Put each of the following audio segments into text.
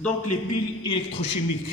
Donc les piles électrochimiques.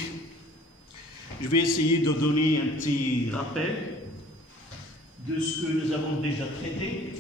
Je vais essayer de donner un petit rappel de ce que nous avons déjà traité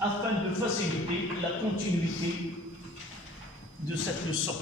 afin de faciliter la continuité de cette leçon.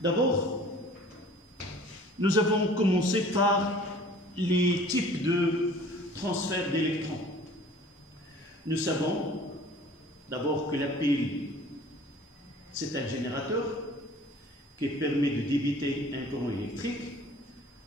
D'abord, nous avons commencé par les types de transfert d'électrons. Nous savons d'abord que la pile, c'est un générateur qui permet de débiter un courant électrique.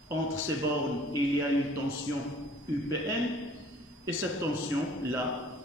Entre ces bornes, il y a une tension UPN et cette tension-là,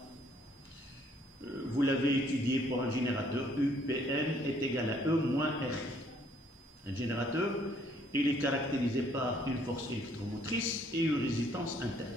vous l'avez étudié pour un générateur, UPN est égal à E moins R. Un générateur, il est caractérisé par une force électromotrice et une résistance interne.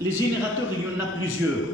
Les générateurs, il y en a plusieurs.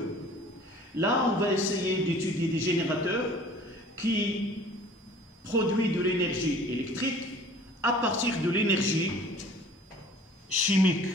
Là, on va essayer d'étudier des générateurs qui produisent de l'énergie électrique à partir de l'énergie chimique.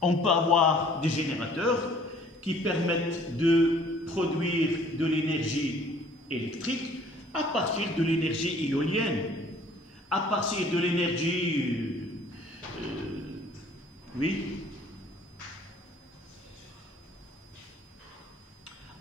On peut avoir des générateurs qui permettent de produire de l'énergie électrique à partir de l'énergie éolienne, à partir de l'énergie...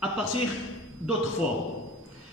à partir d'autres formes.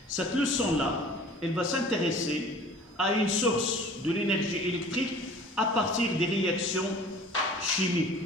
Cette leçon-là, elle va s'intéresser à une source de l'énergie électrique à partir des réactions chimiques.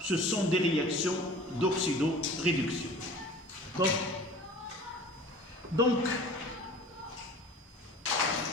Ce sont des réactions d'oxydoréduction. Donc,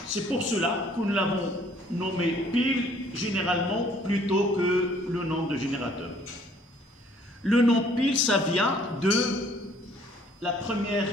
c'est pour cela que nous l'avons nommé pile généralement plutôt que le nom de générateur. Le nom pile, ça vient de la première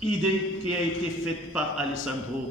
idée qui a été faite par Alessandro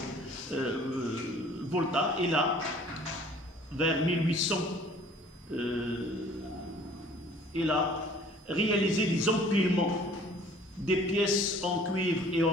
Volta, et là, vers 1800, il a réalisé des empilements des pièces en cuivre et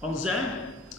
en zinc,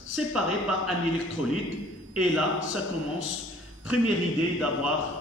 séparées par un électrolyte, et là, ça commence, première idée d'avoir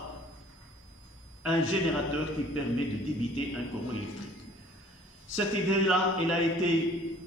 un générateur qui permet de débiter un courant électrique. Cette idée-là, elle a été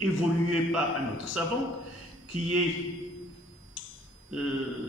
évoluée par un autre savant qui est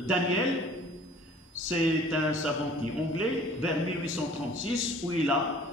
Daniel. C'est un savant qui est anglais, vers 1836, où il a,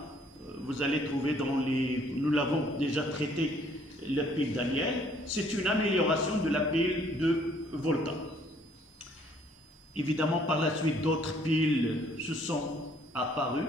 vous allez trouver dans les... Nous l'avons déjà traité, la pile Daniel. C'est une amélioration de la pile de Volta. Évidemment, par la suite, d'autres piles se sont apparues,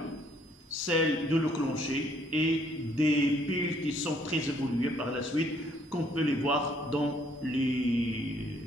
celles de Leclanché et des piles qui sont très évoluées par la suite, qu'on peut les voir dans les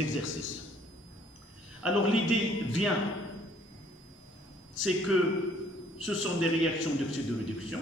exercices. Alors l'idée vient, c'est que ce sont des réactions d'oxydoréduction,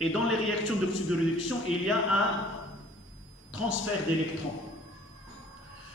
et dans les réactions d'oxydoréduction, il y a un transfert d'électrons.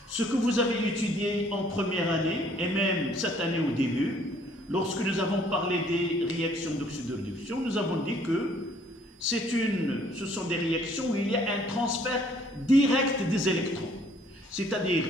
Ce que vous avez étudié en première année, et même cette année au début, lorsque nous avons parlé des réactions d'oxydoréduction, nous avons dit que ce sont des réactions où il y a un transfert direct des électrons. C'est-à-dire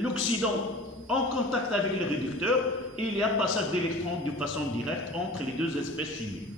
l'oxydant en contact avec le réducteur, et il y a passage d'électrons de façon directe entre les deux espèces chimiques.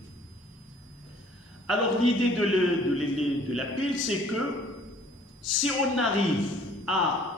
Alors l'idée de la pile, c'est que si on arrive à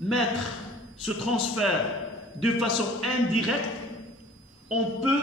mettre ce transfert de façon indirecte, on peut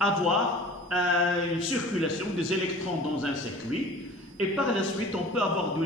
avoir une circulation des électrons dans un circuit, et par la suite on peut avoir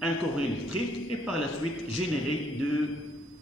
un courant électrique, et par la suite générer de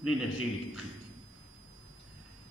l'énergie électrique.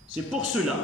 C'est pour cela,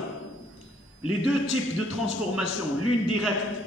les deux types de transformation, l'une directe,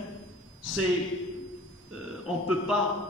c'est on ne peut pas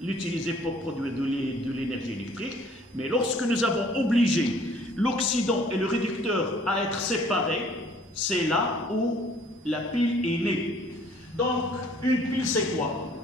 l'utiliser pour produire de l'énergie électrique, mais lorsque nous avons obligé l'oxydant et le réducteur à être séparés, c'est là où la pile est née. Donc, une pile, c'est quoi?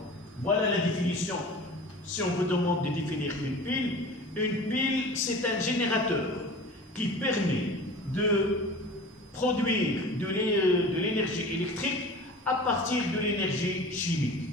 Voilà la définition. Si on vous demande de définir une pile, c'est un générateur qui permet de produire de l'énergie électrique à partir de l'énergie chimique.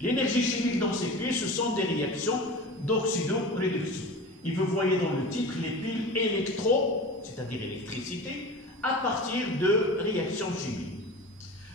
L'énergie chimique dans ces piles, ce sont des réactions d'oxydoréduction. Et vous voyez dans le titre les piles électrochimiques. c'est-à-dire électricité, à partir de réactions chimiques.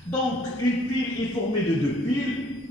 Donc, une pile est formée de deux piles,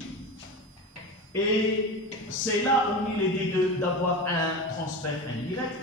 et c'est là où il est dit d'avoir un transfert indirect,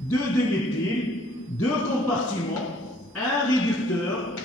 deux demi-piles, deux compartiments, un réducteur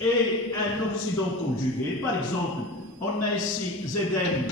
et un oxydant conjugué. Par exemple, on a ici Zn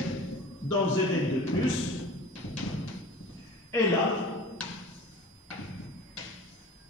dans Zn de plus, et là,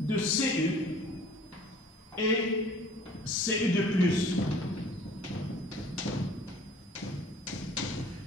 de Cu et Cu de plus.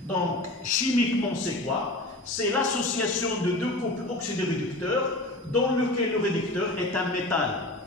Donc, chimiquement, c'est quoi? C'est l'association de deux couples oxydoréducteurs dans lequel le réducteur est un métal.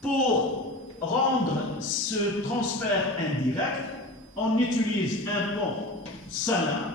Pour rendre ce transfert indirect, on utilise un pont salin.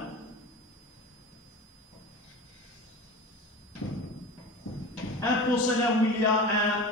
Un pont salin où il y a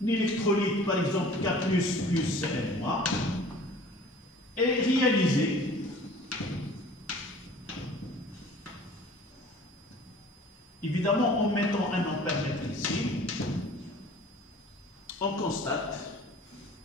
un électrolyte, par exemple K+, plus Cl-, est réalisé évidemment en mettant un ampèremètre ici. On constate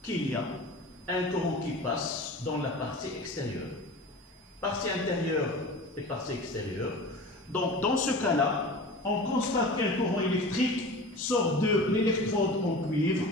qu'il y a un courant qui passe dans la partie extérieure. Partie intérieure et partie extérieure. Donc dans ce cas-là, on constate qu'un courant électrique sort de l'électrode en cuivre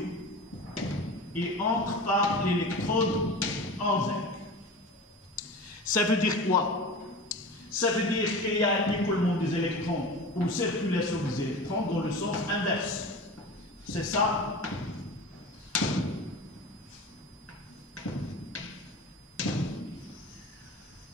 et entre par l'électrode en zinc. Ça veut dire quoi? Ça veut dire qu'il y a un écoulement des électrons ou circulation des électrons dans le sens inverse. C'est ça.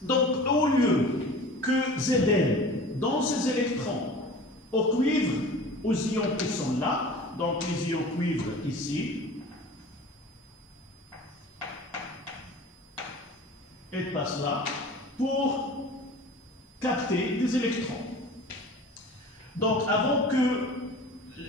Donc, au lieu que Zn dans ces électrons au cuivre, aux ions qui sont là, donc les ions cuivre ici, elles passent là pour capter des électrons. Donc, avant que,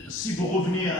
si vous revenez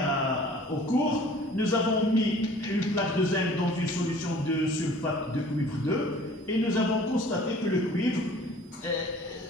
au cours, nous avons mis une plaque de zinc dans une solution de sulfate de cuivre 2 et nous avons constaté que le cuivre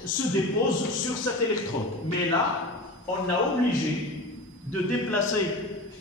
se dépose sur cet électrode. Mais là, on a obligé de déplacer,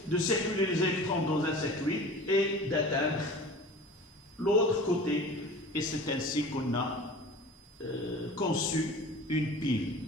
de circuler les électrons dans un circuit et d'atteindre l'autre côté. Et c'est ainsi qu'on a conçu une pile.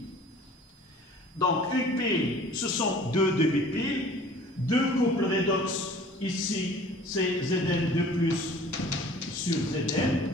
Donc, une pile, ce sont deux demi-piles, deux couples redox. Ici, c'est Zn de plus sur Zn.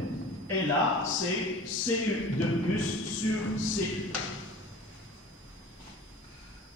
Et là, c'est Cu de plus sur Cu.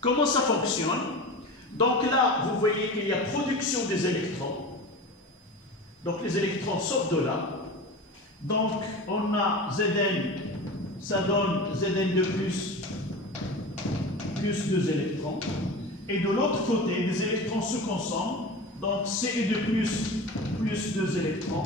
Comment ça fonctionne? Donc là, vous voyez qu'il y a production des électrons. Donc les électrons sortent de là. Donc on a Zn, ça donne Zn de plus 2 électrons. Et de l'autre côté, les électrons se consomment. Donc Cu de plus 2 électrons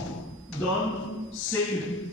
donne Cu.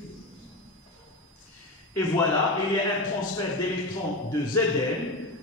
Et voilà, il y a un transfert d'électrons de Zn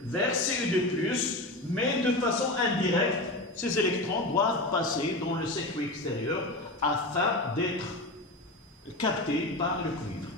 vers Cu de plus, mais de façon indirecte, ces électrons doivent passer dans le circuit extérieur afin d'être captés par le cuivre.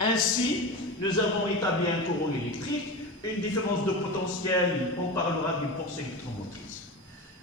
Ainsi, nous avons établi un courant électrique, une différence de potentiel, on parlera d'une force électromotrice.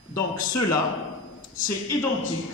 Donc cela, c'est identique,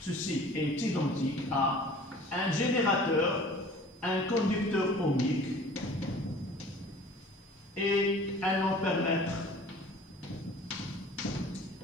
ceci est identique à un générateur, un conducteur ohmique et un ampèremètre.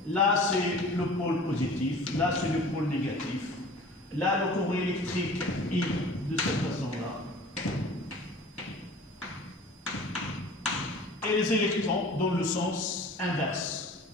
Là, c'est le pôle positif, là, c'est le pôle négatif. Là, le courant électrique est de cette façon-là. Et les électrons dans le sens inverse.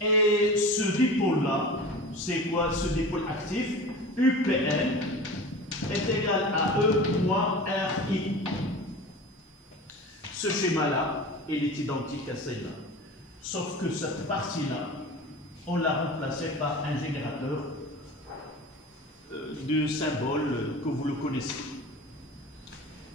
Et ce dipôle-là, c'est quoi ce dipôle actif? UPN est égal à E moins RI. Ce schéma-là, il est identique à celui-là. Sauf que cette partie-là, on l'a remplacée par un générateur de symbole que vous le connaissez.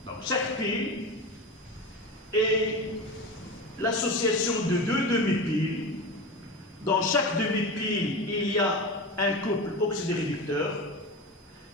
Donc chaque pile est l'association de deux demi-piles. Dans chaque demi-pile, il y a un couple oxydoréducteur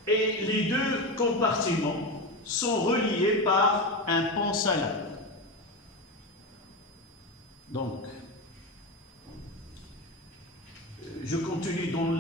et les deux compartiments sont reliés par un pont salin. Donc, je continue dans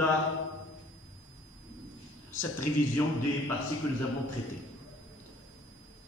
cette révision des parties que nous avons traitées.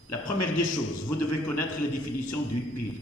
La première des choses, vous devez connaître la définition d'une pile.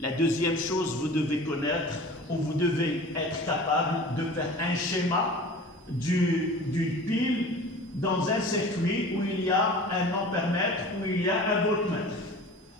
La deuxième chose, vous devez connaître ou vous devez être capable de faire un schéma d'une pile dans un circuit où il y a un ampèremètre, où il y a un voltmètre.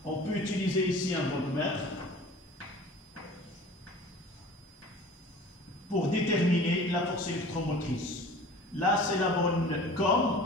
On peut utiliser ici un voltmètre pour déterminer la force électromotrice. Là, c'est la bonne com.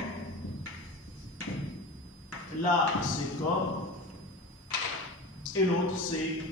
Là, c'est com. Et l'autre, c'est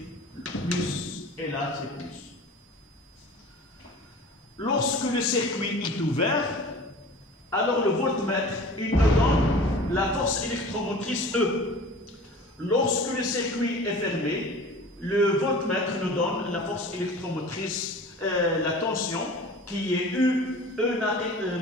plus. Et là, c'est plus. Lorsque le circuit est ouvert, alors le voltmètre, il nous donne la force électromotrice E. Lorsque le circuit est fermé, le voltmètre nous donne la force électromotrice, la tension, qui est U, E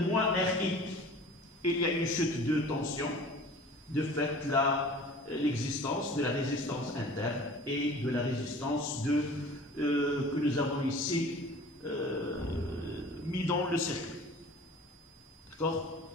moins RI. Il y a une chute de tension, de fait l'existence de la résistance interne et de la résistance que nous avons ici mis dans le circuit. D'accord?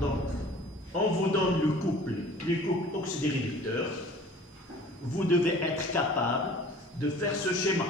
Donc, on vous donne les couples oxydoréducteurs. Vous devez être capable de faire ce schéma.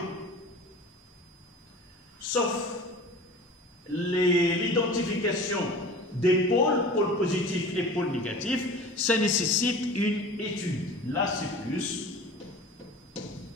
Sauf l'identification des pôles positifs et pôles négatifs, ça nécessite une étude. Là, c'est plus,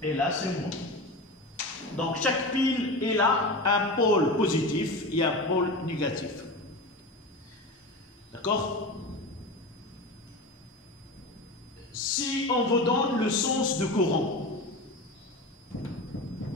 et là, c'est moins. Donc, chaque pile est là un pôle positif et un pôle négatif. D'accord? Si on vous donne le sens de courant,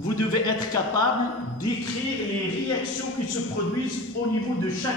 vous devez être capable d'écrire les réactions qui se produisent au niveau de chaque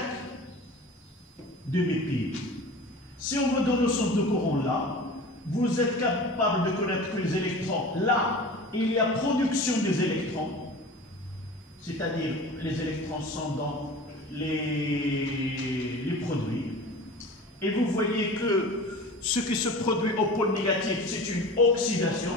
de mes piles. Si on vous donne le sens de courant là, vous êtes capable de connaître que les électrons, là, il y a production des électrons, c'est-à-dire les électrons sont dans les produits. Et vous voyez que ce qui se produit au pôle négatif, c'est une oxydation.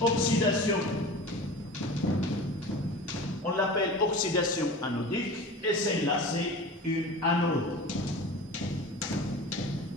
Oxydation, on l'appelle oxydation anodique, et celle-là, c'est une anode.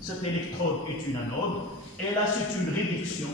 Cet électrode est une anode, et là, c'est une réduction.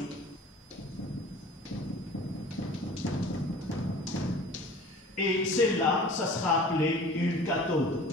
Et celle-là, ça sera appelé une cathode.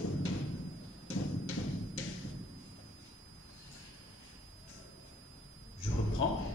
Je reprends.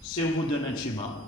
Si on vous donne un schéma,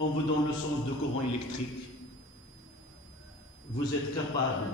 on vous donne le sens de courant électrique, vous êtes capable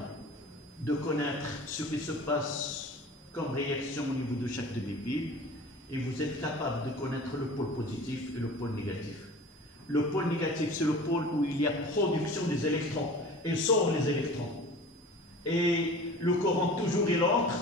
de connaître ce qui se passe comme réaction au niveau de chaque demi-pile, et vous êtes capable de connaître le pôle positif et le pôle négatif. Le pôle négatif, c'est le pôle où il y a production des électrons et sort les électrons. Et le courant, toujours il entre,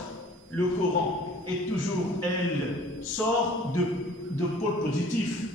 le courant est toujours, elle sort de pôle positif.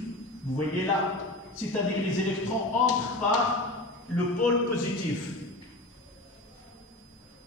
Vous voyez là, c'est-à-dire les électrons entrent par le pôle positif.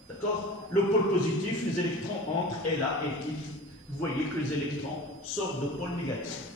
D'accord? Le pôle positif, les électrons entrent et là, et quittent. Vous voyez que les électrons sortent de pôle négatif.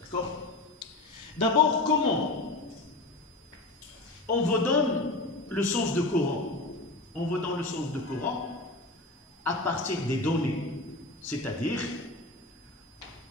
D'accord? D'abord, comment on vous donne le sens de courant? On vous donne le sens de courant à partir des données. C'est-à-dire,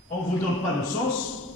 on ne vous donne pas le sens.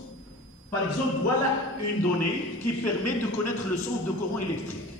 Par exemple, voilà une donnée qui permet de connaître le sens de courant électrique.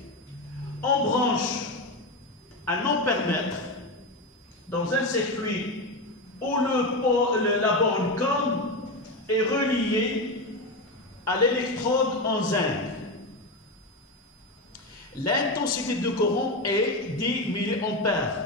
On branche un ampèremètre dans un circuit où la borne COM est reliée à l'électrode en zinc. L'intensité de courant est 10 milliampères.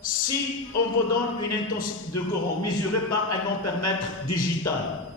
Si on vous donne une intensité de courant mesurée par un ampèremètre digital,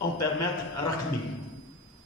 ampèremètre رقمي.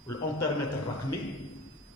الأمبيرمتر الرقمي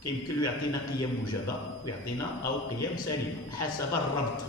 كيمكن له يعطينا قيم موجبة ويعطينا أو قيم سالبة حسب الربط.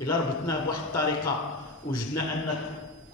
إلا ربطناه بواحد الطريقة وجدنا أن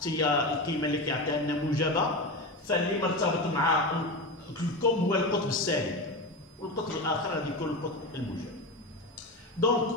هي القيمة اللي كيعطيها لنا موجبة، فاللي مرتبط مع الكم هو القطب السالب. والقطر الآخر غادي يكون القطر الموجب. Donc,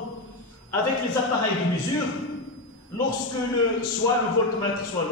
avec les appareils de mesure, lorsque soit le voltmètre, soit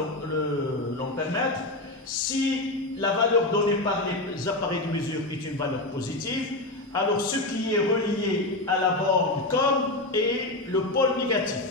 l'ampèremètre, si la valeur donnée par les appareils de mesure est une valeur positive, alors ce qui est relié à la borne comme est le pôle négatif.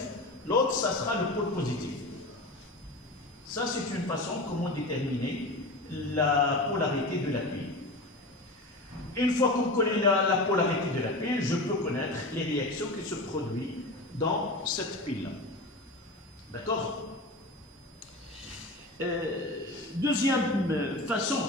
L'autre, ça sera le pôle positif. Ça, c'est une façon comment déterminer la polarité de la pile. Une fois qu'on connaît la polarité de la pile, je peux connaître les réactions qui se produisent dans cette pile-là. D'accord? Deuxième façon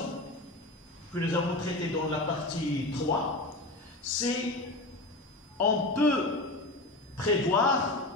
que nous avons traitée dans la partie 3, c'est on peut prévoir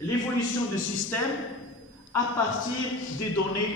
l'évolution du système à partir des données.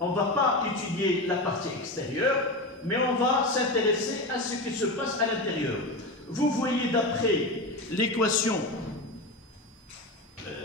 On ne va pas étudier la partie extérieure, mais on va s'intéresser à ce qui se passe à l'intérieur. Vous voyez d'après l'équation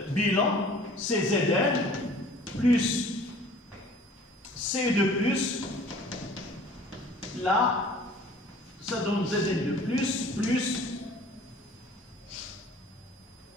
bilan, CZN plus CE2 plus, là, ça donne ZN de plus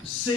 CE.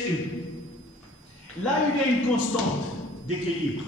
Là, il y a une constante d'équilibre.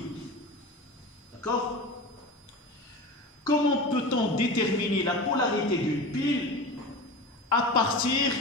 D'accord? Comment peut-on déterminer la polarité d'une pile à partir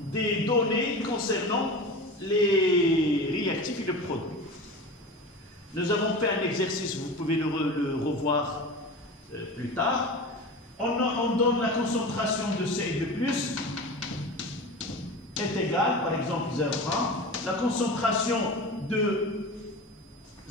des données concernant les réactifs et le produit? Nous avons fait un exercice, vous pouvez le revoir plus tard. On donne la concentration de CE2+, est égale, par exemple 0,1. La concentration de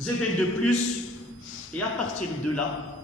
Zn2+, et à partir de là,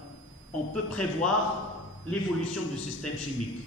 on peut prévoir l'évolution du système chimique.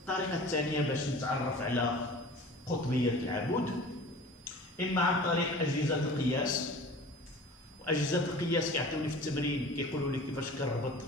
الطريقة الثانية باش نتعرف على قطبية العمود إما عن طريق أجهزة القياس، وأجهزة القياس كيعطيوني في التمرين كيقولوا لي كيفاش كنربط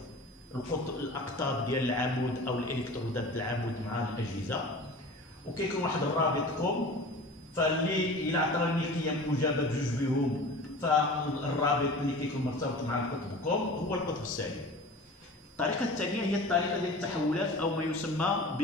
الأقطاب ديال العمود أو الإلكترودات العمود مع الأجهزة، وكيكون واحد الرابط كوم، فاللي إلا عطاوني قيم موجبة بجوج بهم فالرابط اللي كيكون مرتبط مع القطب كوم هو القطب السالب. الطريقة الثانية هي الطريقة ديال التحولات أو ما يسمى ب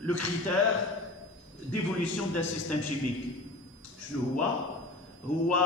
لو كريتير ديفوليسيون دان سيستيم شيميك. شنو هو؟ هو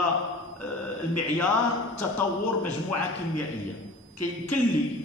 المعيار تطور مجموعة كيميائية. كيمكن لي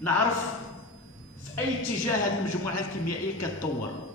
نعرف في أي اتجاه هذه المجموعة الكيميائية كتطور.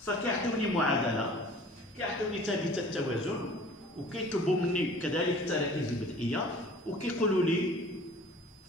فكيعطيوني معادلة، كيعطيوني ثابتة التوازن، وكيطلبوا مني كذلك التراكيز البدئية، وكيقولوا لي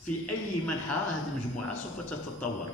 في أي منحى هذه المجموعة سوف تتطور.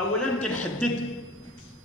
أولاً كنحدد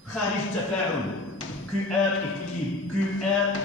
خارج التفاعل QR équilibre QR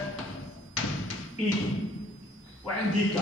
I وعندي K.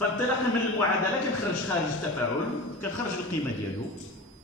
فانطلاقا من المعادلة كنخرج خارج التفاعل، كنخرج القيمة ديالو،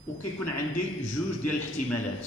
وكيكون عندي جوج ديال الاحتمالات،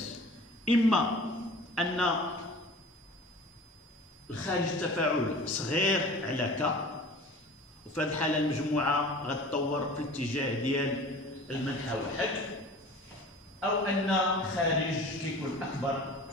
إما أن الخارج التفاعل صغير على K، وفي هذه الحالة المجموعة غتطور في الاتجاه ديال المنحى واحد، أو أن الخارج كيكون أكبر،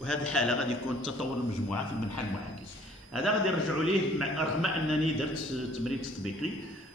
وهذه الحالة غادي يكون تطور المجموعة في المنحى المعاكس. هذا غادي نرجعوا ليه رغم أنني درت تمرين تطبيقي،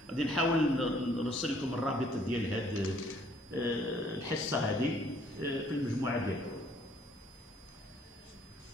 غادي نحاول نرسل لكم الرابط ديال هذه الحصة هذه في المجموعة ديالكم.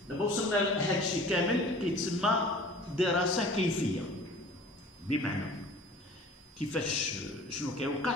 دابا وصلنا لهذا الشيء كامل كيتسمى دراسة كيفية، بمعنى كيفاش شنو كيوقع،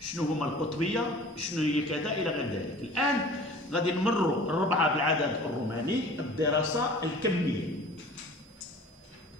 شنو هما القطبية، شنو هي كذا إلى غير ذلك. الآن غادي نمروا الربعة بالعدد الروماني الدراسة الكمية.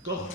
داكوغ؟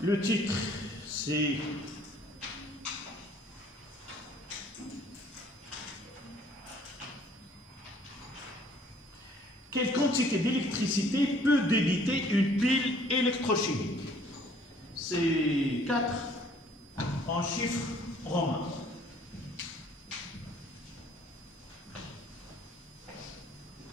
Le titre, c'est quelle quantité d'électricité peut débiter une pile électrochimique? C'est 4 en chiffres romains.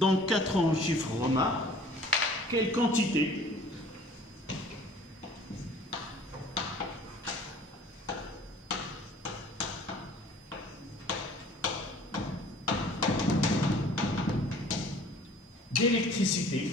Donc 4 en chiffre romain. Quelle quantité d'électricité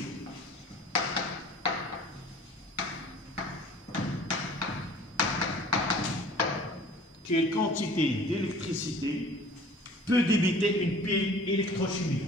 quelle quantité d'électricité peut débiter une pile électrochimique?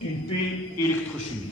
Une pile électrochimique.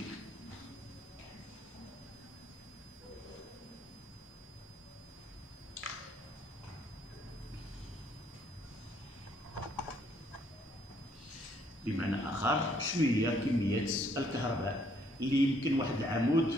بمعنى آخر شنو هي كمية الكهرباء اللي يمكن واحد العمود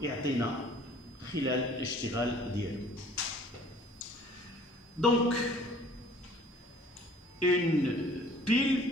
يعطينا خلال الاشتغال ديالو. Donc une pile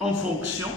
en fonction,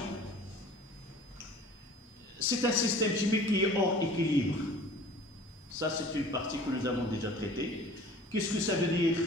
c'est un système chimique qui est hors équilibre. Ça, c'est une partie que nous avons déjà traitée. Qu'est-ce que ça veut dire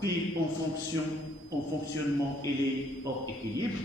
pile en fonction, en fonctionnement, elle est hors équilibre?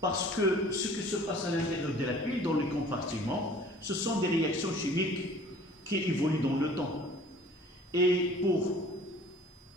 Parce que ce qui se passe à l'intérieur de la pile, dans les compartiments, ce sont des réactions chimiques qui évoluent dans le temps. Et pour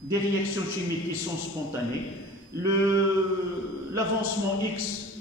des réactions chimiques qui sont spontanées, l'avancement X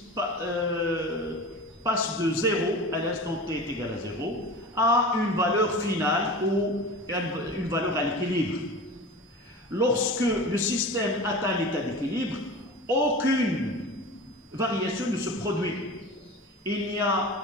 passe de 0 à l'instant T est égal à 0 à une valeur finale ou une valeur à l'équilibre. Lorsque le système atteint l'état d'équilibre, aucune variation ne se produit. Il n'y a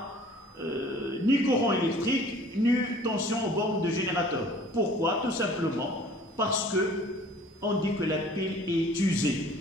ni courant électrique, ni tension aux bornes de générateur. Pourquoi? Tout simplement parce que on dit que la pile est usée.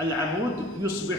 العمود يصبح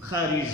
خارج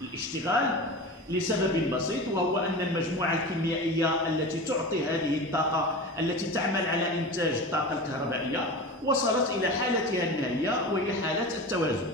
الاشتغال لسبب بسيط، وهو أن المجموعة الكيميائية التي تعطي هذه الطاقة التي تعمل على إنتاج الطاقة الكهربائية وصلت إلى حالتها النهائية وهي حالة التوازن.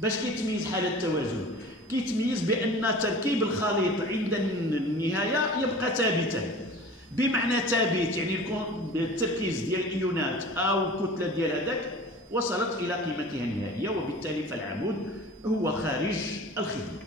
باش كيتميز حالة التوازن؟ كيتميز بأن تركيب الخليط عند النهاية يبقى ثابتا. بمعنى ثابت يعني التركيز ديال الإيونات أو الكتلة ديال هذاك وصلت إلى قيمتها النهائية، وبالتالي فالعمود هو خارج الخدمة.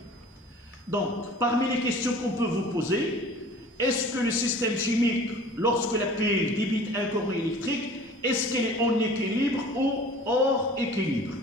Donc, parmi les questions qu'on peut vous poser, est-ce que le système chimique, lorsque la pile débite un courant électrique, est-ce qu'elle est en équilibre ou hors équilibre?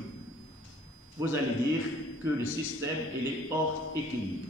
Vous allez dire que le système il est hors équilibre.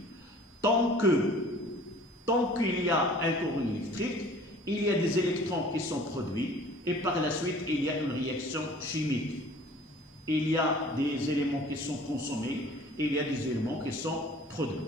Tant qu'il y a un courant électrique, il y a des électrons qui sont produits et par la suite il y a une réaction chimique. Il y a des éléments qui sont consommés et il y a des éléments qui sont produits.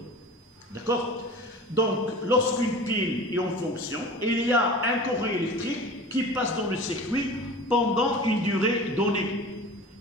D'accord? Donc, lorsqu'une pile est en fonction, il y a un courant électrique qui passe dans le circuit pendant une durée donnée.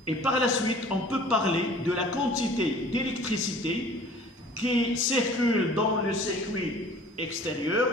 Et par la suite, on peut parler de la quantité d'électricité qui circule dans le circuit extérieur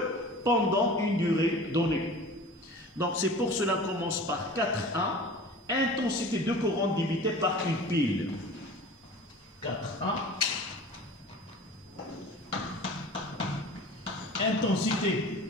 pendant une durée donnée. Donc, c'est pour cela qu'on commence par 4.1, intensité de courant débitée par une pile. 4.1. Intensité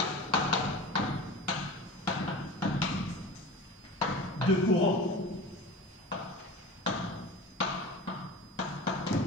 de courant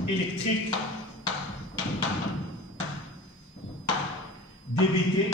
électrique débité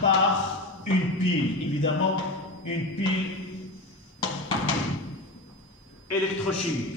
par une pile, évidemment une pile électrochimique.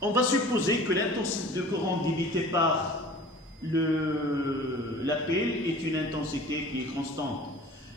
On va supposer que l'intensité de courant débitée par la pile est une intensité qui est constante,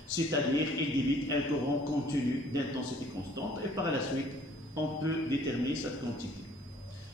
c'est-à-dire il débite un courant continu d'intensité constante et par la suite on peut déterminer cette quantité.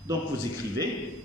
Donc vous écrivez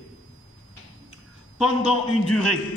pendant une durée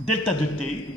delta de t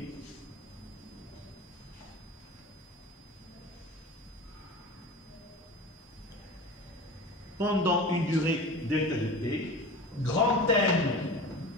pendant une durée delta de t, grand N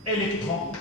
électrons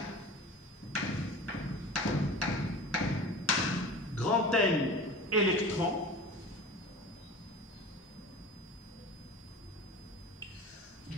grand N électrons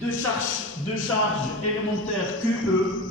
de charge élémentaire QE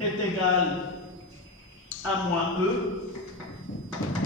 est égal à moins E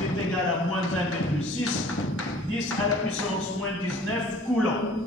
est égal à moins 1,6, 10 à la puissance moins 19 coulombs.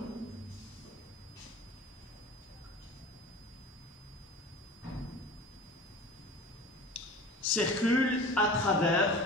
Circule à travers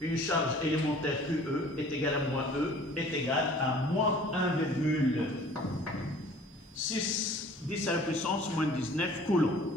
une charge élémentaire QE est égale à moins E est égale à moins 1,6 10 à la puissance moins 19 coulombs.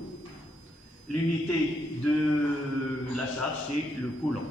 L'unité de la charge, c'est le coulomb.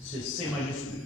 C'est C majuscule.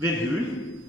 Virgule.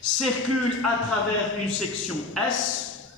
Circule à travers une section S.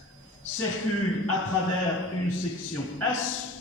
Circule à travers une section S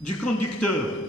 du conducteur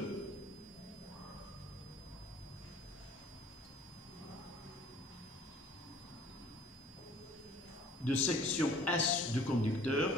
de section S du conducteur,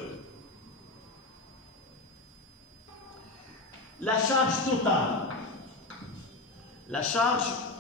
la charge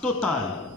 totale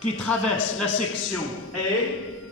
qui traverse la section est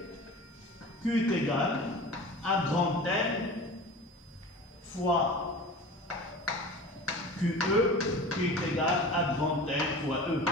Q est égal à grand N fois QE qui est égal à grand N fois E.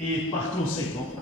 Et par conséquent,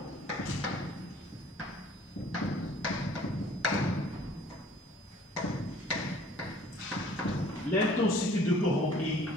l'intensité de courant I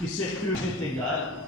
qui circule est égale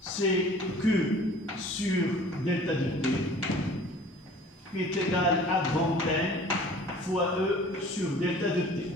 c'est Q sur delta de T qui est égal à grand N fois E sur delta de T.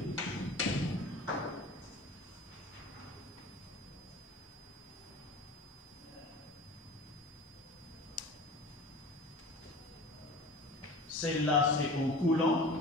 Celle-là, c'est en coulant.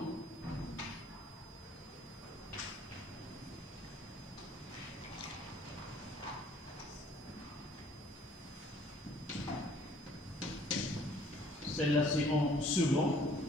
Celle-là, c'est en second.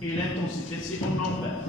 Et l'intensité, c'est en ampère.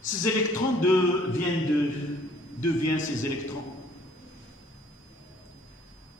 Ces électrons deviennent ces électrons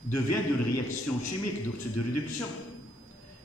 deviennent de réaction chimique, donc c'est de réduction.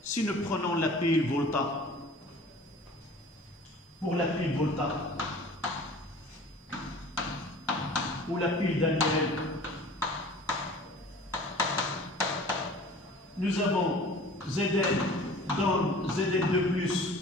Si nous prenons la pile Volta, pour la pile Volta, ou la pile Daniel, nous avons Zn donne Zn de plus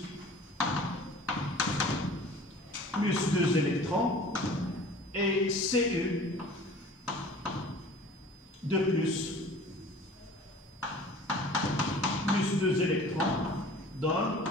2 électrons et Cu de plus 2 électrons donne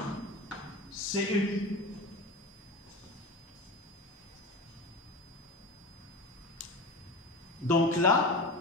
Cu. Donc là,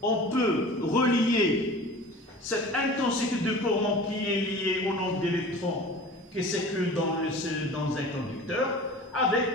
on peut relier cette intensité de courant qui est liée au nombre d'électrons qui circulent dans un conducteur avec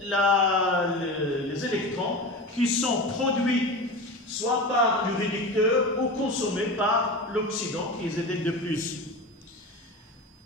les électrons qui sont produits soit par le réducteur ou consommés par l'oxydant qui est Zn de plus.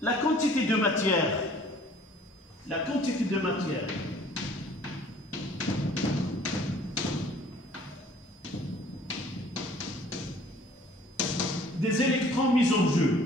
La quantité de matière des électrons mis en jeu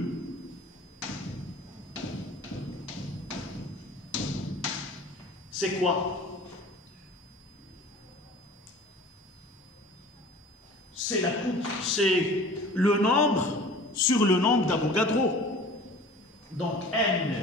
c'est quoi? C'est le nombre sur le nombre d'Avogadro. Donc N,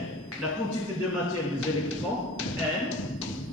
la quantité de matière des électrons, N,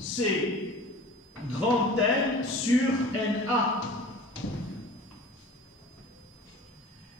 c'est grand N sur Na.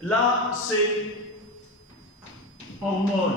Là, c'est en mol.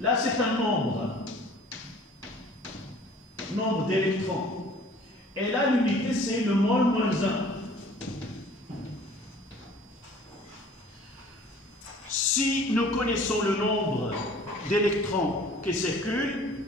Là, c'est un nombre d'électrons. Et là, l'unité, c'est le mol moins 1. Si nous connaissons le nombre d'électrons qui circulent,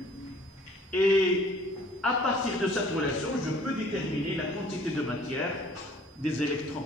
et à partir de cette relation, je peux déterminer la quantité de matière des électrons.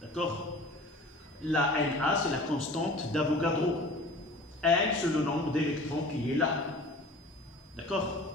D'accord? La Na, c'est la constante d'Avogadro. N, c'est le nombre d'électrons qui est là. D'accord?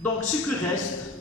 Donc, ce qui reste,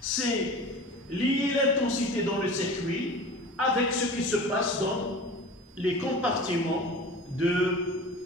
c'est lier l'intensité dans le circuit avec ce qui se passe dans les compartiments de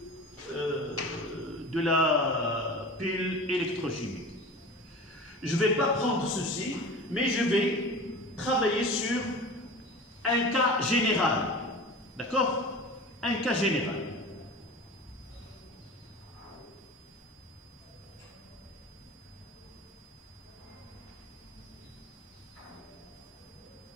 la pile électrochimique. Je ne vais pas prendre ceci, mais je vais travailler sur un cas général. D'accord? Un cas général.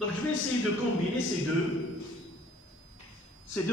Donc je vais essayer de combiner ces deux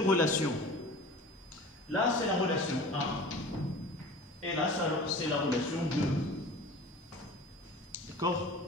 relations. Là, c'est la relation 1. Et là, c'est la relation 2. D'accord?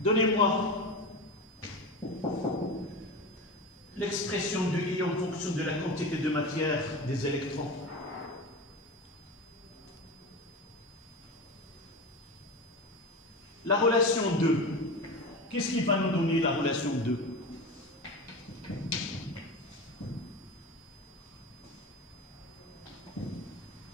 Donnez-moi l'expression de I en fonction de la quantité de matière des électrons. La relation 2. Qu'est-ce qui va nous donner la relation 2?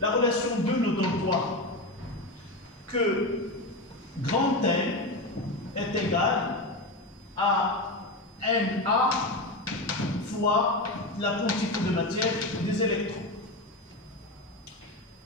La relation 2 nous donne quoi? Que grand N est égal à Na fois la quantité de matière des électrons.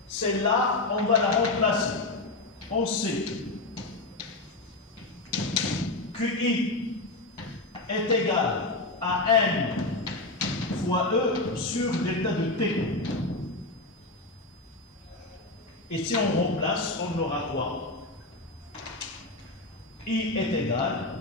Celle-là, on va la remplacer. On sait que I est égal à N fois E sur l'état de T. Et si on remplace, on aura quoi? I est égal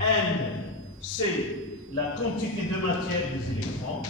N, c'est la quantité de matière des électrons,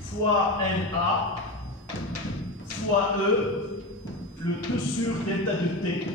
fois Na, fois E, le tout sur l'état de T.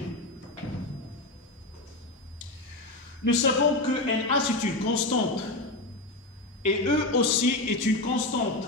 Nous savons que Na, c'est une constante, et E aussi est une constante.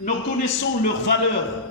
Nous connaissons leur valeur,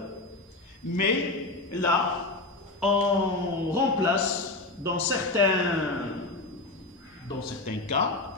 mais là, on remplace dans certains cas,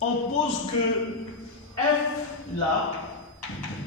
on pose que F là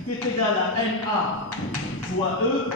est égal à Na fois E,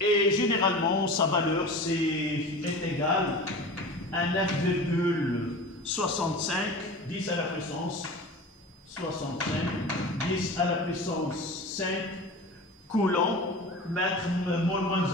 et généralement sa valeur est égale à 9,65 10 à la puissance 65 10 à la puissance 5 coulomb mètre mol moins 1.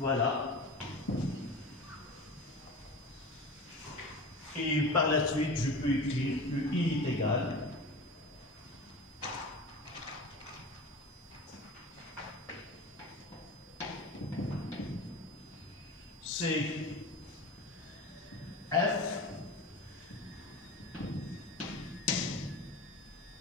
Voilà. Et par la suite, je peux écrire que I est égal c'est F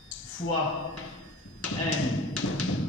fois N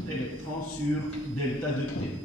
électrons sur delta de T.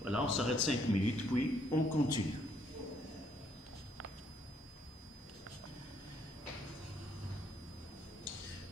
Voilà, on s'arrête 5 minutes, puis on continue.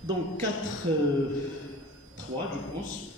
Donc 4, 3, je pense.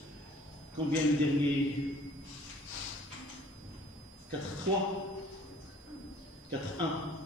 Combien le dernier? 4, 3. 4, 1.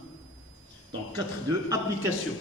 Donc 4.2, application.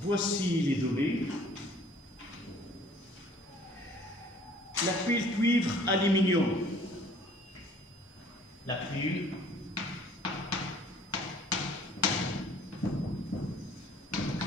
Voici les données. La pile cuivre-aluminium. La pile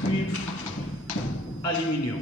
cuivre-aluminium.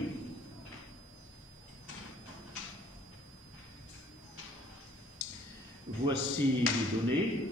Voici les données.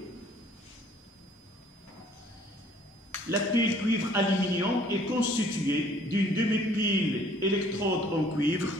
La pile cuivre-aluminium est constituée d'une demi-pile électrode en cuivre.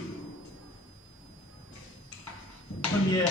Première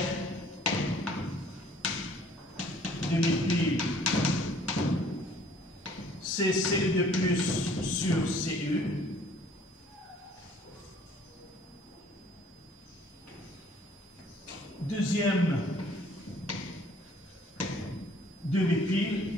demi-pile CCU2+ sur CU. Deuxième demi-pile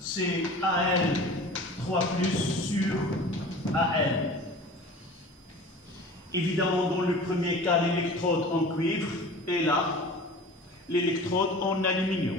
c'est Al3+ sur Al. Évidemment, dans le premier cas, l'électrode en cuivre et là, l'électrode en aluminium.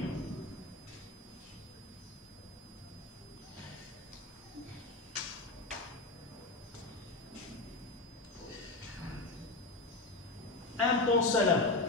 Un pensalin.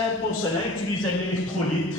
Un porcelain utilise un électrolyte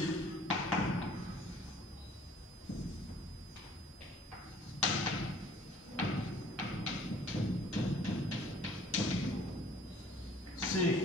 c'est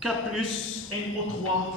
K+ NO3-.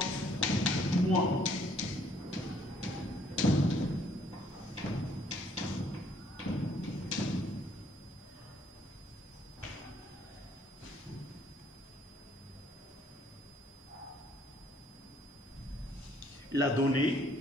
La donnée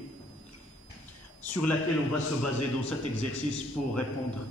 sur laquelle on va se baser dans cet exercice pour répondre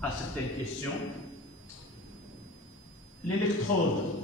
à certaines questions. L'électrode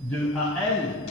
de Al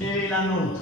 et la nôtre.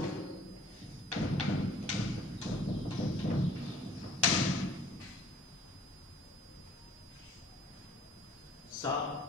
Ça,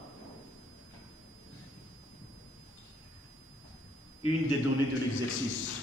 une des données de l'exercice.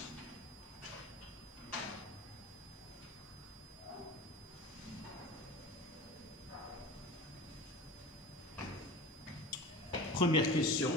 Première question.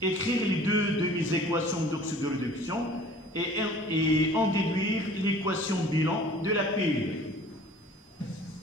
Écrire les deux demi-équations d'oxydoréduction et en déduire l'équation bilan de la pile.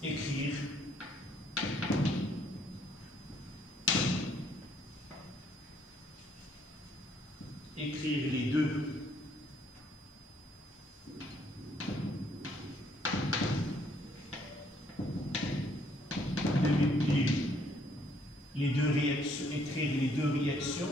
Écrire les deux demi-piles, les deux réactions, écrire les deux réactions.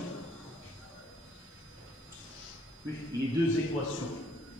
Oui, les deux équations,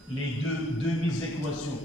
les deux demi-équations.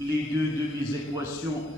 Les deux demi-équations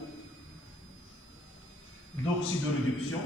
d'oxydoréduction.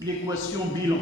L'équation bilan.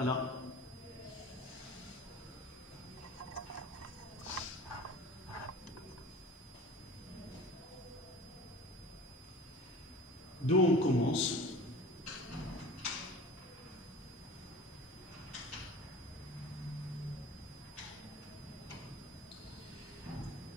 Voilà. Donc on commence.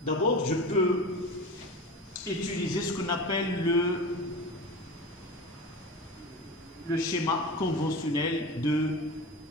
D'abord, je peux utiliser ce qu'on appelle le schéma conventionnel de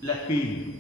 la pile.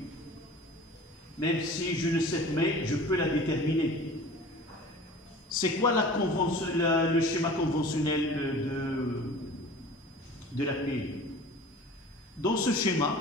Même si je ne sais pas, je peux la déterminer. C'est quoi le schéma conventionnel de la pile? Dans ce schéma,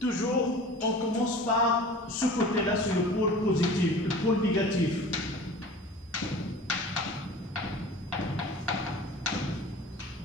toujours, on commence par ce côté-là, c'est le pôle positif, le pôle négatif.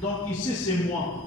Donc ici, c'est moins.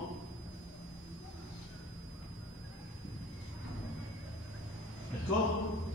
D'accord?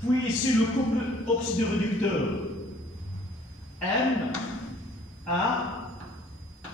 Puis ici, le couple oxydoréducteur. M, A,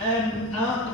M1,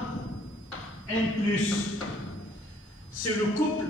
N+. C'est le couple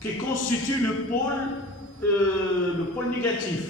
qui constitue le pôle négatif.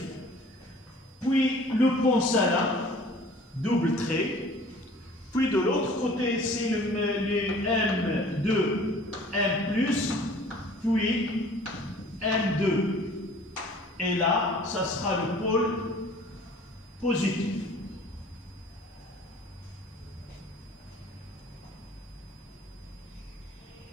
Puis le pont salin, double trait. Puis de l'autre côté, ici, le M2, M+, puis M2. Et là, ça sera le pôle positif.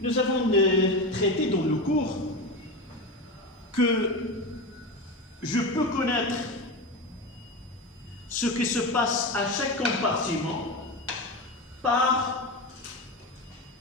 Nous avons traité dans le cours que je peux connaître ce qui se passe à chaque compartiment par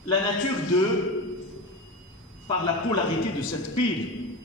la nature par la polarité de cette pile.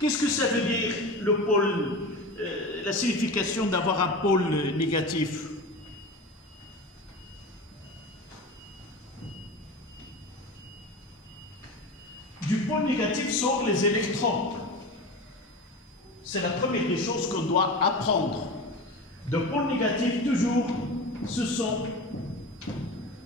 Qu'est-ce que ça veut dire le pôle, la signification d'avoir un pôle négatif? Du pôle négatif sortent les électrons. C'est la première des choses qu'on doit apprendre. De pôle négatif, toujours, ce sont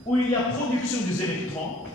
où il y a production des électrons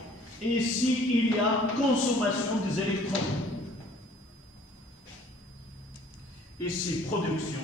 et ici, il y a consommation des électrons. Ici, production.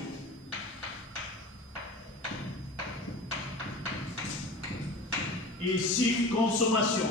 Et ici, consommation.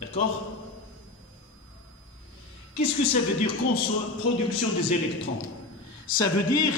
D'accord? Qu'est-ce que ça veut dire production des électrons? Ça veut dire,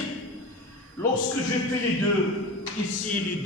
lorsque je fais les deux, ici les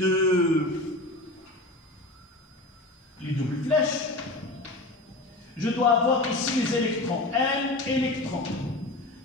doubles flèches, je dois avoir ici les électrons, N électrons.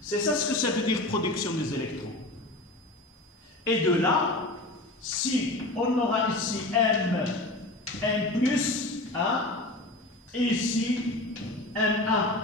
C'est ça ce que ça veut dire production des électrons. Et de là, si on aura ici N plus 1, et ici M1.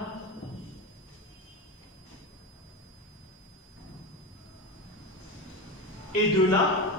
Et de là,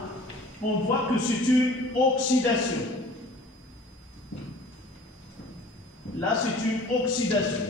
on voit que c'est une oxydation. Là, c'est une oxydation.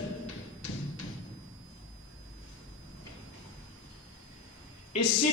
Et si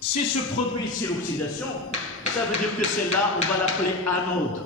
ce produit ici l'oxydation, ça veut dire que celle-là, on va l'appeler anode.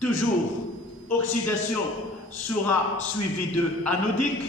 Toujours, oxydation sera suivie de anodique.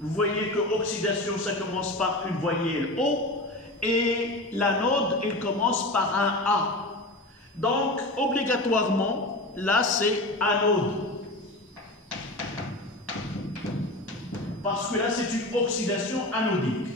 Vous voyez que oxydation, ça commence par une voyelle O, et l'anode, elle commence par un A. Donc, obligatoirement, là, c'est anode. Parce que là, c'est une oxydation anodique.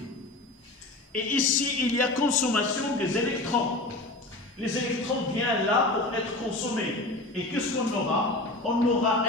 Et ici, il y a consommation des électrons. Les électrons viennent là pour être consommés. Et qu'est-ce qu'on aura? On aura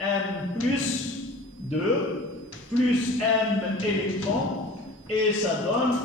M plus 2, plus M électrons, et ça donne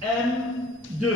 M2.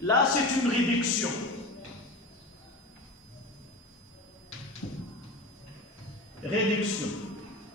Là, c'est une réduction. Réduction.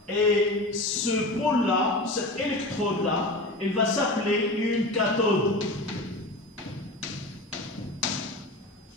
Et ce pôle-là, cet électrode-là, il va s'appeler une cathode.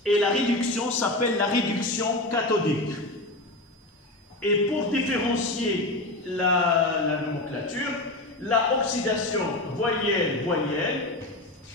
et la réduction s'appelle la réduction cathodique. Et pour différencier la nomenclature, la oxydation voyelle,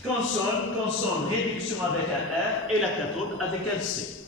consonne, réduction avec un R et la cathode avec un C.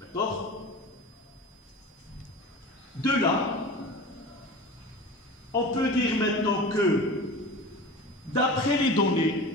D'accord? De là, on peut dire maintenant que, d'après les données,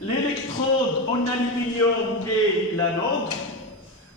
l'électrode en aluminium est l'anode,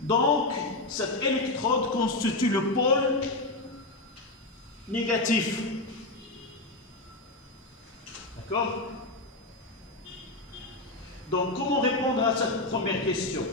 donc cette électrode constitue le pôle négatif. D'accord? Donc, comment répondre à cette première question?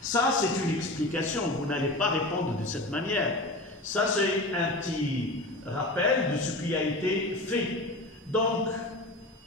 Ça, c'est une explication. Vous n'allez pas répondre de cette manière. Ça, c'est un petit rappel de ce qui a été fait. Donc,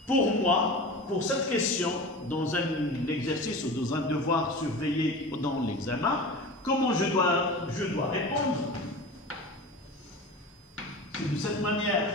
pour moi, pour cette question, dans un exercice ou dans un devoir surveillé dans l'examen, comment je dois répondre? C'est de cette manière.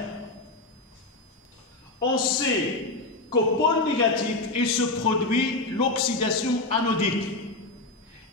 On sait qu'au pôle négatif, il se produit l'oxydation anodique.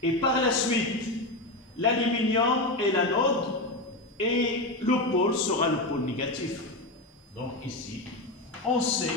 Et par la suite, l'aluminium est l'anode et le pôle sera le pôle négatif. Donc ici, on sait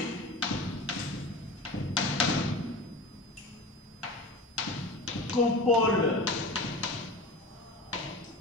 qu'au pôle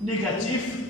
négatif,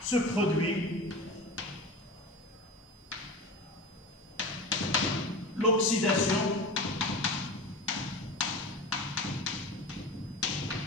se produit l'oxydation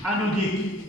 anodique.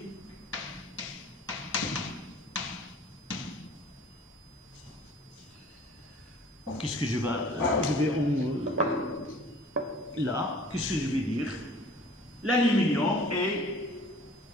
Qu'est-ce que je vais là, qu'est-ce que je vais dire? L'aluminium est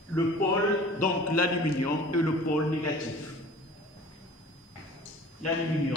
le pôle, donc l'aluminium est le pôle négatif. L'aluminium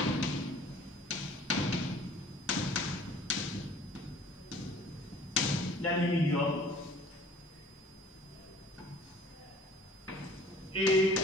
est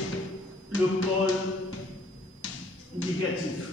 le pôle négatif.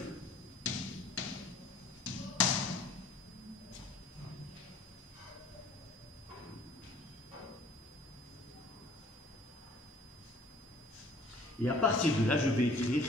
Et à partir de là, je vais écrire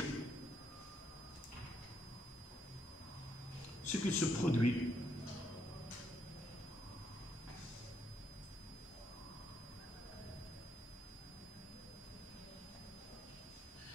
ce qui se produit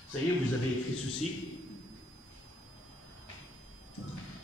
ça y est, vous avez écrit ceci.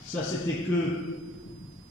Ça, c'était que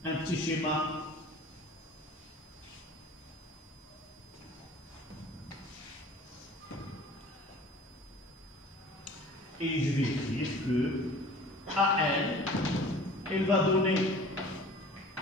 un petit schéma et je vais écrire que AL, elle va donner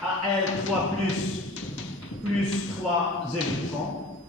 AL 3 plus 3 électrons.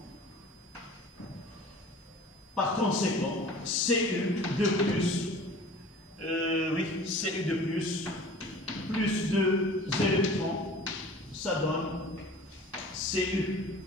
Par conséquent, Cu de plus, Cu de plus 2 électrons, ça donne Cu.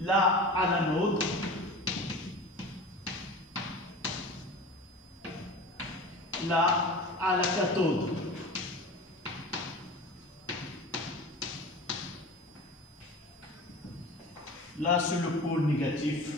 Là, à l'anode, là, à la cathode. Là, c'est le pôle négatif,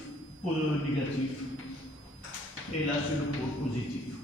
et là, c'est le pôle positif.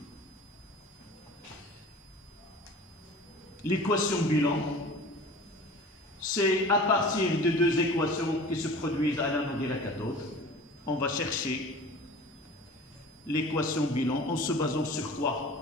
L'équation bilan, c'est à partir de deux équations qui se produisent à l'anode et la cathode. On va chercher l'équation bilan en se basant sur quoi?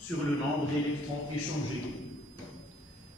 Sur le nombre d'électrons échangés.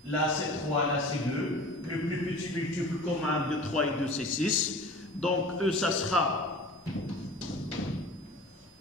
Là, c'est 3, là, c'est 2. Le plus petit multiple commun de 3 et 2, c'est 6. Donc, ça sera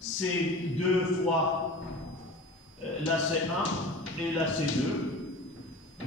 c'est 2 fois, là, c'est 1, et là, c'est 2.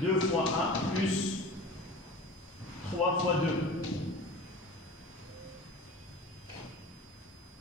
2 fois 1 plus 3 fois 2.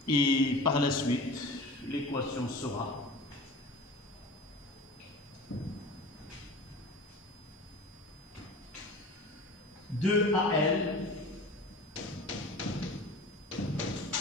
Et par la suite, l'équation sera deux AL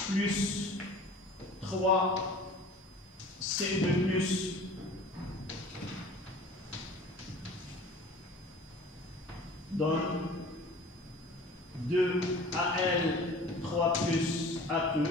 plus 3 CE2 plus donne 2AL3 plus AE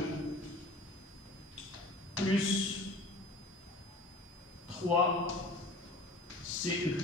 plus 3CE.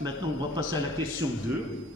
Maintenant, on va passer à la question 2.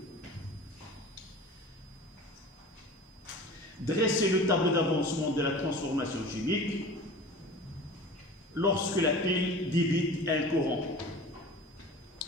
Dressez le tableau d'avancement de la transformation chimique lorsque la pile débite un courant.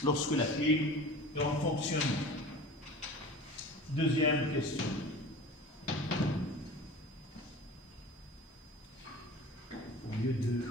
Lorsque la pile est en fonctionnement. Deuxième question. Au lieu de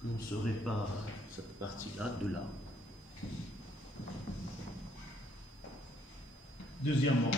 qu'on se répare cette partie-là de là. Deuxièmement,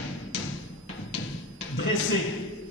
dressez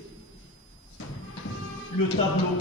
le tableau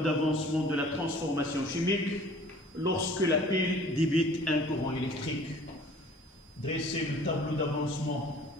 d'avancement de la transformation chimique lorsque la pile débite un courant électrique. Dressez le tableau d'avancement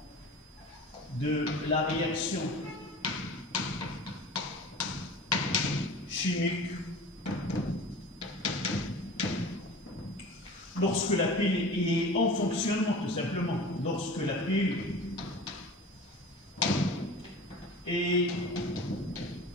de la réaction chimique lorsque la pile est en fonctionnement, tout simplement. Lorsque la pile est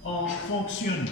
en fonctionnement.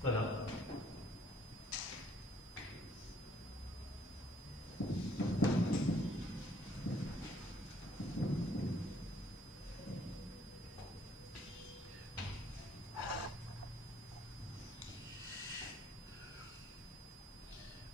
Voilà.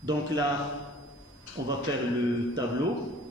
Donc là, on va faire le tableau.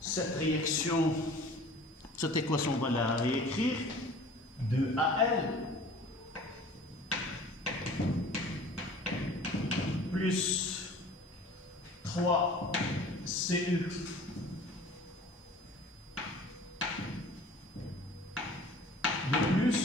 Cette réaction, cette équation, on va la réécrire. 2AL plus 3CE de plus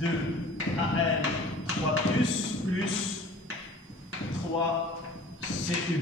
2AL3 plus 3CE.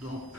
Donc,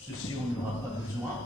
ceci, on n'aura pas besoin.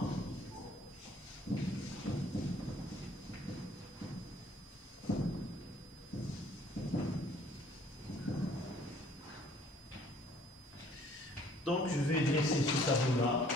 Donc, je vais dresser ce tableau-là.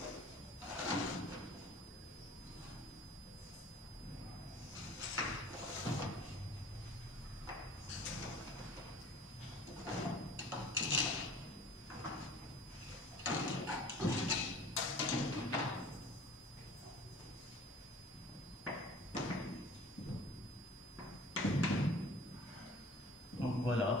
voilà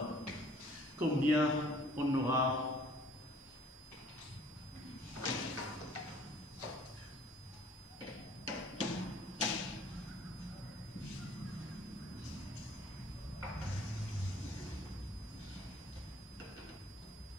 combien on aura.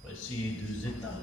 On va essayer de étapes.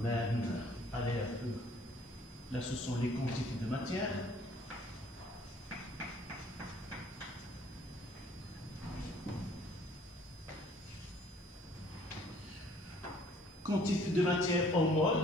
Même aller un peu. Là, ce sont les quantités de matière. Quantité de matière en mol.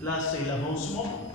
Là, c'est l'avancement.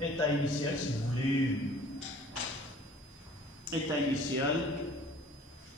État initial, si vous voulez. État initial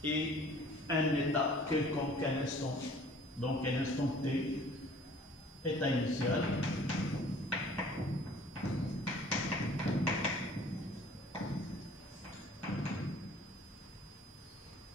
et un état quelconque, un instant. Donc, un instant T. État initial.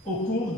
Au cours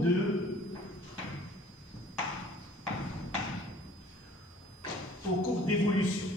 d'évolution,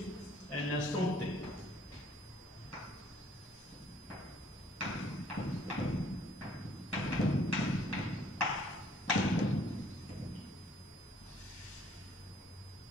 un instant T.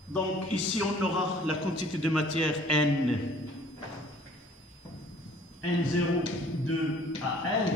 Donc ici on aura la quantité de matière N0 de AL.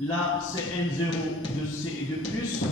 Là c'est N0 de C et de plus.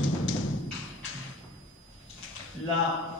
Là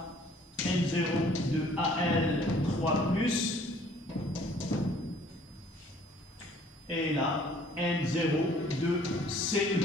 N0 de AL 3 plus. Et là N0 de CE.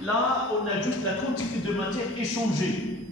Là, on ajoute la quantité de matière échangée.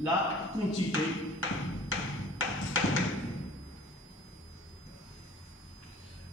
La quantité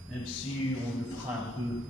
même si on le fera un peu,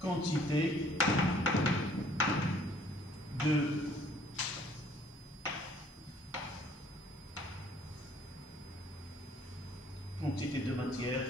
quantité de matière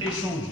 échangée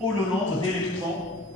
ou le nombre d'électrons.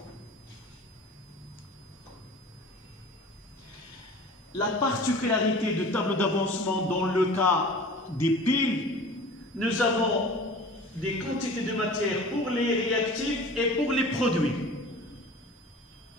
La particularité de tableau d'avancement dans le cas des piles, nous avons des quantités de matière pour les réactifs et pour les produits.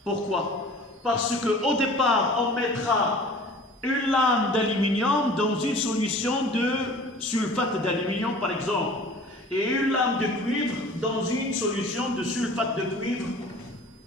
Pourquoi? Parce qu'au départ, on mettra une lame d'aluminium dans une solution de sulfate d'aluminium, par exemple, et une lame de cuivre dans une solution de sulfate de cuivre.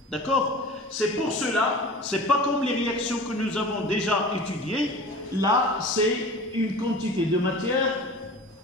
D'accord? C'est pour cela, c'est pas comme les réactions que nous avons déjà étudiées. Là, c'est une quantité de matière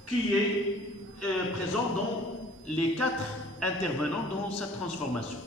qui est présente dans les 4 intervenants dans cette transformation.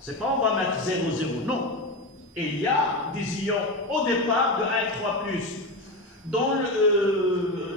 C'est pas on va mettre 0, 0, non. Il y a des ions au départ de 1,3+. Dans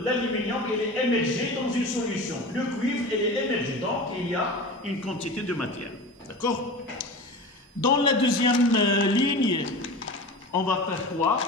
l'aluminium, il est émergé dans une solution. Le cuivre, il est émergé. Donc, il y a une quantité de matière. D'accord? Dans la deuxième ligne, on va faire quoi?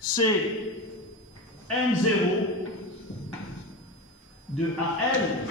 C'est N0 de AL.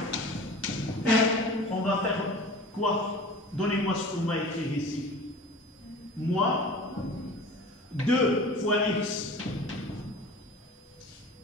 On va faire quoi? Donnez-moi ce qu'on m'a écrit ici. Moins 2 fois X.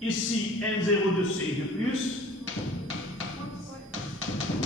Ici, N0 de C de plus.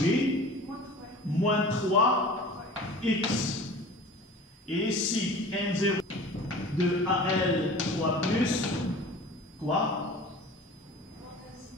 Oui. Moins 3 X. Et ici, N0 de AL 3 plus. Quoi?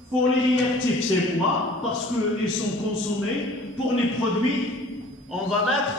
Pour les réactifs, c'est moins, parce qu'ils sont consommés. Pour les produits, on va mettre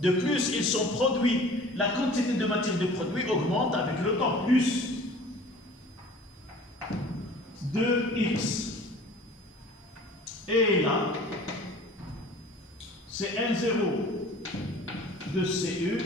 de plus, ils sont produits. La quantité de matière de produit augmente avec le temps. Plus 2x. Et là, c'est 1, 0 de CE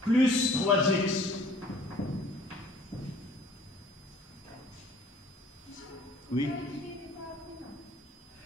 plus 3x. Oui.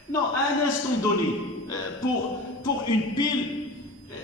Non, à un instant donné, pour une pile,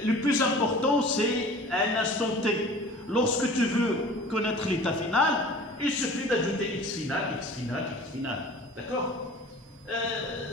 le plus important, c'est à un instant T. Lorsque tu veux connaître l'état final, il suffit d'ajouter x final, x final, x final. D'accord?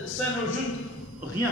Ça n'ajoute rien.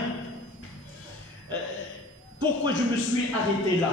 Pourquoi je me suis arrêté là?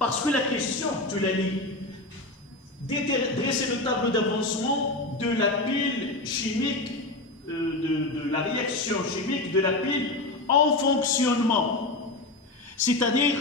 Parce que la question, tu l'as dit, dresser le tableau d'avancement de la pile chimique, de la réaction chimique de la pile en fonctionnement. C'est-à-dire,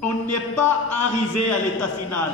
on n'est pas arrivé à l'état final.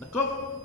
D'accord?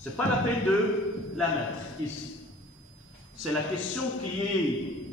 Ce n'est pas la peine de la mettre ici. C'est la question qui est...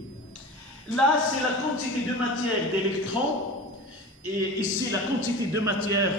Là, c'est la quantité de matière d'électrons. Et ici, la quantité de matière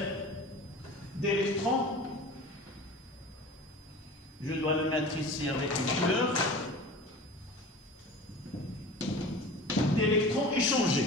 d'électrons. Je dois le mettre ici avec une couleur. D'électrons échangés.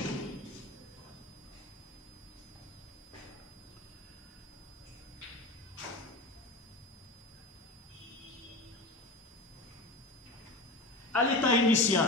À l'état initial,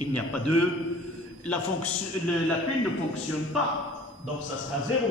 il n'y a pas de... La pile ne fonctionne pas, donc ça sera 0.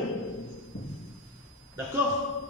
D'accord?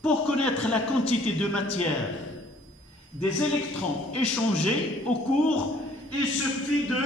Pour connaître la quantité de matière des électrons échangés au cours, il suffit de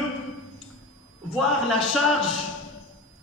voir la charge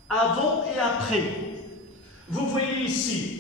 avant et après. Vous voyez ici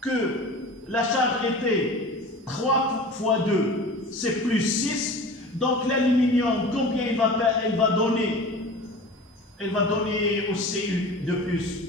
que la charge était 3 fois 2, c'est plus 6. Donc l'aluminium, combien il va donner? Elle va donner au Cu de plus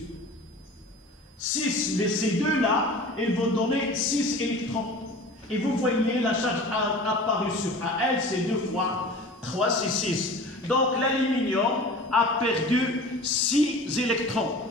6. Les C2 là, elles vont donner 6 électrons. Et vous voyez la charge apparue sur AL, c'est 2 fois 3, c'est 6. Donc l'aluminium a perdu 6 électrons.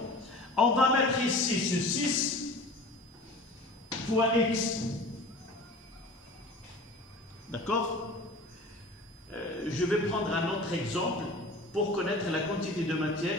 On va mettre ici ce 6 fois X. D'accord? Je vais prendre un autre exemple pour connaître la quantité de matière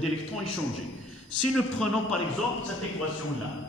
d'électrons échangés. Si nous prenons par exemple cette équation-là,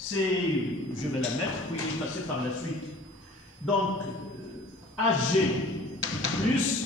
je vais la mettre, puis passer par la suite. Donc, Ag plus